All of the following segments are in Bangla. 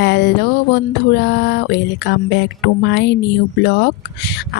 হ্যালো বন্ধুরা, welcome back to my new blog.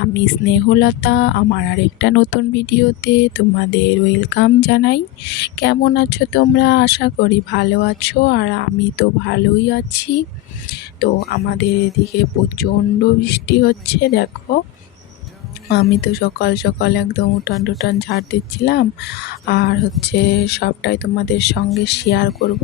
আমি স্নেহলতা আমার আরেকটা নতুন ভিডিওতে তোমাদের ওয়েলকাম জানাই। কেমন আছো তোমরা? আশা করি ভালো আছো, আর আমি তো ভালোই আছি। তো আমাদের এদিকে প্রচণ্ড বৃষ্টি হচ্ছে, দেখো। আমি তো সকাল সকাল একদম উঠান টুঠান ঝাড় দিচ্ছিলাম, আর সবটাই তোমাদের সঙ্গে শেয়ার করব।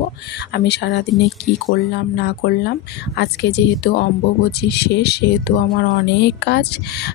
আমি সারাদিনে কি করলাম না করলাম। আজকে যেহেতু অম্বুবাচী শেষ, সেহেতু আমার অনেক কাজ,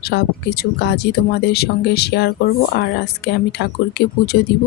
সব কিছু কাজই তোমাদের সঙ্গে শেয়ার করব। আর আজকে আমি ঠাকুরকে পুজো দিব।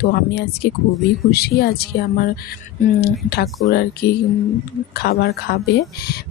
তো আমি আজকে খুবই খুশি, আজকে আমার ঠাকুর আর কি খাবার খাবে।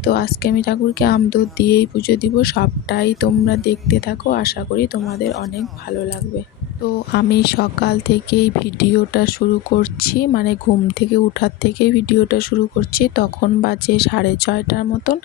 তো আজকে আমি ঠাকুরকে আমদুধ দিয়েই পুজো দিব। সবটাই তোমরা দেখতে থাকো, আশা করি তোমাদের অনেক ভালো লাগবে। তো আমি সকাল থেকেই ভিডিওটা শুরু করছি, মানে ঘুম থেকে উঠার থেকেই ভিডিওটা শুরু করছি। তখন বাজে 6:30টার মতন,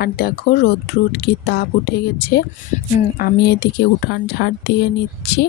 আর দেখো রোদ্রুর কি তাপ উঠে গেছে। আমি এদিকে উঠান ঝাড় দিয়ে নিচ্ছি,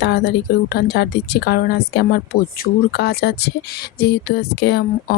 তাড়াতাড়ি করে উঠান ঝাড় দিচ্ছি, কারণ আজকে আমার প্রচুর কাজ আছে। যেহেতু আজকে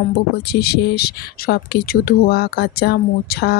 অম্বুবাচী শেষ, সব কিছু ধোয়া কাচা মোছা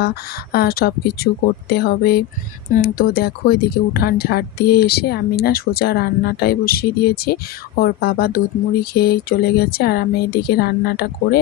সব কিছু করতে হবে। তো দেখো এদিকে উঠান ঝাড় দিয়ে এসে আমি না সোজা রান্নাটাই বসিয়ে দিয়েছি। ওর বাবা দুধ মুড়ি খেয়েই চলে গেছে, আর আমি এদিকে রান্নাটা করে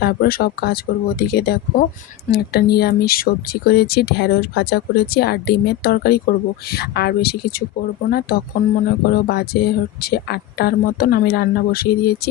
তারপরে সব কাজ করব। ওদিকে দেখো একটা নিরামিষ সবজি করেছি, ঢ্যাঁড়স ভাজা করেছি, আর ডিমের তরকারি করব। আর বেশি কিছু করব না। তখন মনে করো বাজে 8টার মতন, আমি রান্না বসিয়ে দিয়েছি,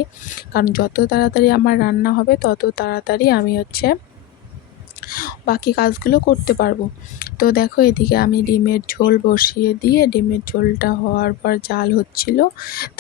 কারণ যত তাড়াতাড়ি আমার রান্না হবে তত তাড়াতাড়ি আমি বাকি কাজগুলো করতে পারবো। তো দেখো এদিকে আমি ডিমের ঝোল বসিয়ে দিয়ে, ডিমের ঝোলটা হওয়ার পর জাল হচ্ছিল,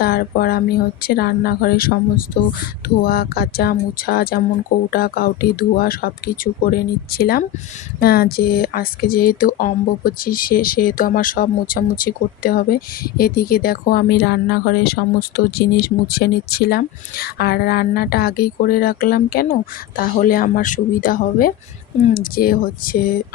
তারপর আমি রান্নাঘরে সমস্ত ধোয়া কাচা মুছা, যেমন কৌটা কাউটি ধোয়া সব কিছু করে নিচ্ছিলাম। যে আজকে যেহেতু অম্বুবাচী শেষ, সেহেতু আমার সব মোছামুছি করতে হবে। এদিকে দেখো আমি রান্নাঘরে সমস্ত জিনিস মুছে নিচ্ছিলাম, আর রান্নাটা আগেই করে রাখলাম কেন, তাহলে আমার সুবিধা হবে যে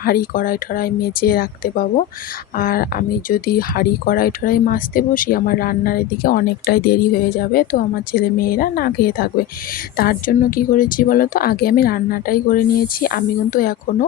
হাঁড়ি কড়াই ঠড়াই মেজে রাখতে পাবো। আর আমি যদি হাঁড়ি কড়াই ঠড়াই মাজতে বসি, আমার রান্নার এদিকে অনেকটাই দেরি হয়ে যাবে, তো আমার ছেলে মেয়েরা না খেয়ে থাকবে। তার জন্য কি করেছি বলো তো, আগে আমি রান্নাটাই করে নিয়েছি। আমি কিন্তু এখনও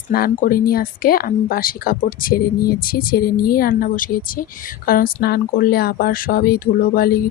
স্নান করিনি। আজকে আমি বাসি কাপড় ছেড়ে নিয়েছি, ছেড়ে নিয়েই রান্না বসিয়েছি, কারণ স্নান করলে আবার সব এই ধুলোবালি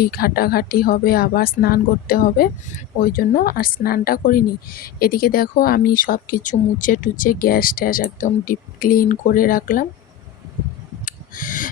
এই ঘাটাঘাটি হবে, আবার স্নান করতে হবে, ওই জন্য আর স্নানটা করিনি। এদিকে দেখো আমি সব কিছু মুছে টুছে গ্যাস ট্যাস একদম ডিপ ক্লিন করে রাখলাম।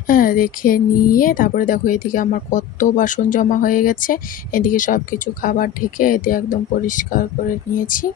হ্যাঁ, রেখে নিয়ে তারপরে দেখো এদিকে আমার কত বাসন জমা হয়ে গেছে। এদিকে সব কিছু খাবার ঢেকে এদিকে একদম পরিষ্কার করে নিয়েছি,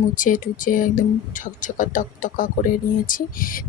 মুছে টুছে একদম ঝকঝকা তকতকা করে নিয়েছি।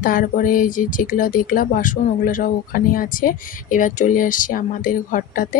তারপরে এই যেগুলো দেখলাম বাসন, ওগুলো সব ওখানে আছে। এবার চলে আসছি আমাদের ঘরটাতে।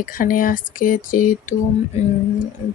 এখানে আজকে যেহেতু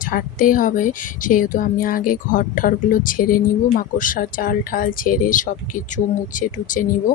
ঝাড়তেই হবে, সেহেতু আমি আগে ঘর ঠরগুলো ঝেড়ে নিব, মাকড়সার জাল ঠাল ঝেড়ে সব কিছু মুছে টুছে নিব।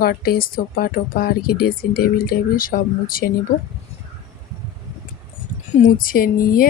গডরেজ সোফা টোফা আর কি ড্রেসিং টেবিল সব মুছে নিব। মুছে নিয়ে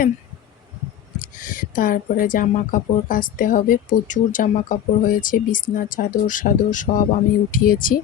তারপরে জামা কাপড় কাচতে হবে, প্রচুর জামা কাপড় হয়েছে, বিছনা চাদর সাদর সব আমি উঠিয়েছি।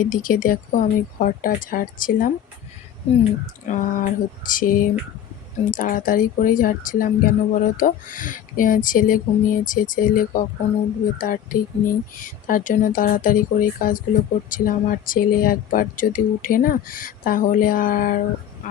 এদিকে দেখো আমি ঘরটা ঝাড়ছিলাম, আর তাড়াতাড়ি করেই ঝাড়ছিলাম। কেন বলো তো, ছেলে ঘুমিয়েছে, ছেলে কখন উঠবে তার ঠিক নেই, তার জন্য তাড়াতাড়ি করে কাজগুলো করছিলাম। আর ছেলে একবার যদি উঠে না, তাহলে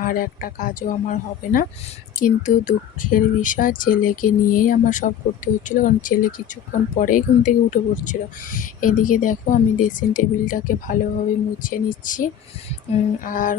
আর একটা কাজও আমার হবে না। কিন্তু দুঃখের বিষয়, ছেলেকে নিয়েই আমার সব করতে হচ্ছিলো, কারণ ছেলে কিছুক্ষণ পরেই ঘুম থেকে উঠে পড়ছিল। এদিকে দেখো আমি ড্রেসিং টেবিলটাকে ভালোভাবে মুছে নিচ্ছি, আর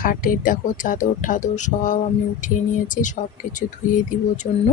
খাটের দেখো চাদর ঠাদর সব আমি উঠিয়ে নিয়েছি, সব কিছু ধুয়ে দিব জন্য।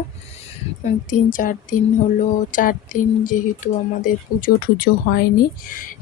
3-4 দিন হলো, 4 দিন যেহেতু আমাদের পুজো টুজো হয়নি,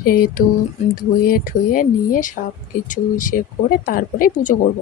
সেহেতু ধুয়ে ঠুয়ে নিয়ে সব কিছু করে তারপরেই পুজো করব।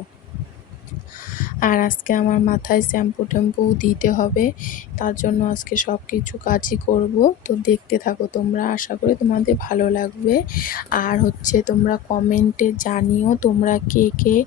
আর আজকে আমার মাথায় শ্যাম্পু ট্যাম্পু দিতে হবে, তার জন্য আজকে সব কিছু কাজই করব। তো দেখতে থাকো তোমরা, আশা করি তোমাদের ভালো লাগবে। আর তোমরা কমেন্টে জানিও তোমরা কে কে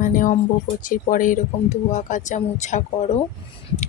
মানে অম্বুবাচীর পরে এরকম ধোয়া কাচা মোছা করো।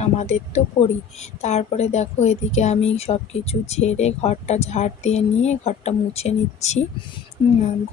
আমাদের তো করি। তারপরে দেখো এদিকে আমি সব কিছু ঝেড়ে ঘরটা ঝাড় দিয়ে নিয়ে ঘরটা মুছে নিচ্ছি।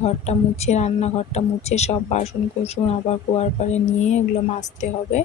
ঘরটা মুছে, রান্নাঘরটা মুছে, সব বাসন কুসন আবার কুয়ার পাড়ে নিয়ে এগুলো মাজতে হবে।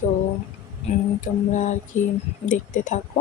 তো তোমরা আর কি দেখতে থাকো।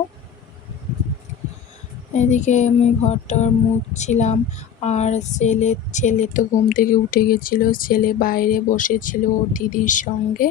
এদিকে আমি ঘরটা মুছছিলাম, আর ছেলে তো ঘুম থেকে উঠে গেছিলো। ছেলে বাইরে বসেছিল ওর দিদির সঙ্গে।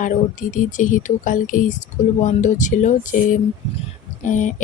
আর ওর দিদির যেহেতু কালকে স্কুল বন্ধ ছিল, যে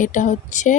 এটা হচ্ছে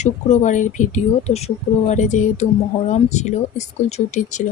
শুক্রবারের ভিডিও, তো শুক্রবারে যেহেতু মহরম ছিল, স্কুল ছুটি ছিল,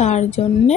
তার জন্যে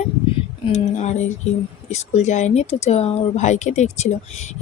আর কি স্কুল যায়নি, তো ওর ভাইকে দেখছিল।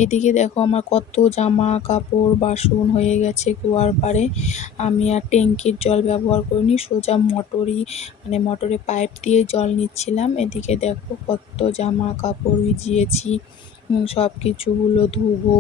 এদিকে দেখো আমার কত জামা কাপড় বাসন হয়ে গেছে কুয়ার পাড়ে। আমি আর ট্যাঙ্কির জল ব্যবহার করিনি, সোজা মোটরে পাইপ দিয়ে জল নিচ্ছিলাম। এদিকে দেখো কত জামা কাপড় ভিজিয়েছি, সব কিছুগুলো ধুবো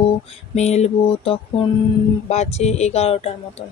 মেলবো। তখন বাজে 11টার মতন।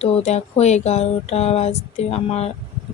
তো দেখো 11টা বাজতে আমার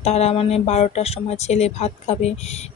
তারা 12টার সময় ছেলে ভাত খাবে,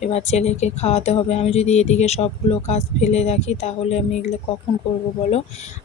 এবার ছেলেকে খাওয়াতে হবে। আমি যদি এদিকে সবগুলো কাজ ফেলে রাখি তাহলে আমি এগুলো কখন করব বলো।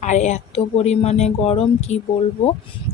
আর এত পরিমাণে গরম কি বলবো,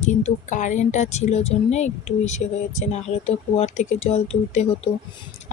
কিন্তু কারেন্টটা ছিল জন্যে একটু হয়েছে, না হলে তো কুয়ার থেকে জল তুলতে হতো।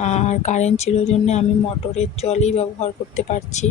আর কারেন্ট ছিল জন্যে আমি মোটরের জলই ব্যবহার করতে পারছি।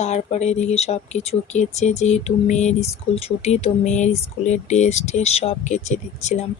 তারপরে এদিকে সব কিছু কেচে, যেহেতু মেয়ের স্কুল ছুটি, তো মেয়ের স্কুলের ড্রেস সব কেচে দিচ্ছিলাম।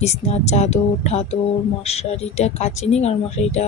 বিছনার চাদর মশারিটা কাচিনি, কারণ মশারিটা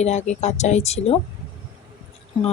এর আগে কাচাই ছিল।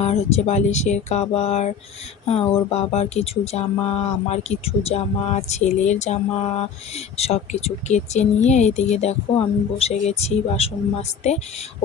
আর হচ্ছে বালিশের কভার, ওর বাবার কিছু জামা, আমার কিছু জামা, ছেলের জামা, সব কিছু কেচে নিয়ে এদিকে দেখো আমি বসে গেছি বাসন মাজতে।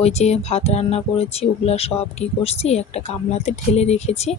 ওই যে ভাত রান্না করেছি ওগুলো সব কী করছি, একটা গামলাতে ঢেলে রেখেছি।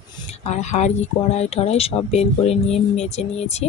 আর হাঁড়ি কড়াই টড়াই সব বের করে নিয়ে মেজে নিয়েছি।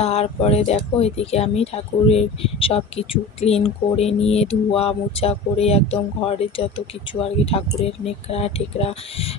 তারপরে দেখো এদিকে আমি ঠাকুরের সব কিছু ক্লিন করে নিয়ে ধোয়া মোছা করে একদম ঘরের যত কিছু আর কি ঠাকুরের নেকড়া টেকড়া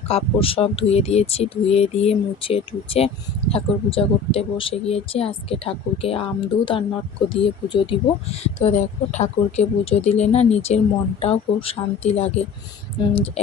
কাপড় সব ধুয়ে দিয়েছি। ধুয়ে দিয়ে মুছে টুছে ঠাকুর পূজা করতে বসে গিয়েছি। আজকে ঠাকুরকে আম দুধ আর নটকো দিয়ে পুজো দিব। তো দেখো ঠাকুরকে পুজো দিলে না নিজের মনটাও খুব শান্তি লাগে।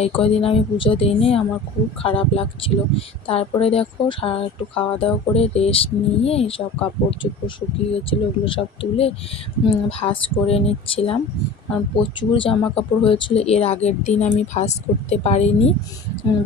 এই কদিন আমি পুজো দিইনি, আমার খুব খারাপ লাগছিল। তারপরে দেখো একটু খাওয়া দাওয়া করে রেস্ট নিয়ে সব কাপড় চোপড় শুকিয়ে গেছিলো, ওগুলো সব তুলে ভাঁজ করে নিচ্ছিলাম। কারণ প্রচুর জামা কাপড় হয়েছিল, এর আগের দিন আমি ভাঁজ করতে পারিনি,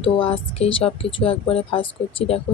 তো আজকেই সব কিছু একবারে ভাঁজ করছি। দেখো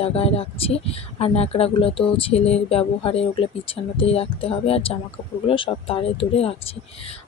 জায়গায় রাখছি। আর ন্যাকড়াগুলো তো ছেলের ব্যবহারে ওগুলো বিছানাতেই রাখতে হবে, আর জামা কাপড়গুলো সব তারে তুলে রাখছি।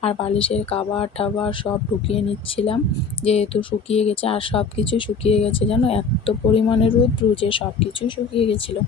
আর বালিশের কভার টাভার সব ঢুকিয়ে নিচ্ছিলাম, যেহেতু শুকিয়ে গেছে। আর সব কিছু শুকিয়ে গেছে জানো, এত পরিমাণে রৌদ্র যে সব কিছু শুকিয়ে গেছিলো।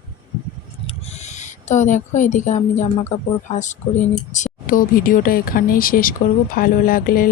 তো দেখো এদিকে আমি জামা কাপড় ভাঁজ করে নিচ্ছি। তো ভিডিওটা এখানেই শেষ করব। ভালো লাগলে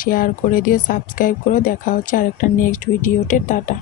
শেয়ার করে দিও, সাবস্ক্রাইব করো। দেখা হচ্ছে আরেকটা নেক্সট ভিডিওতে। টাটা।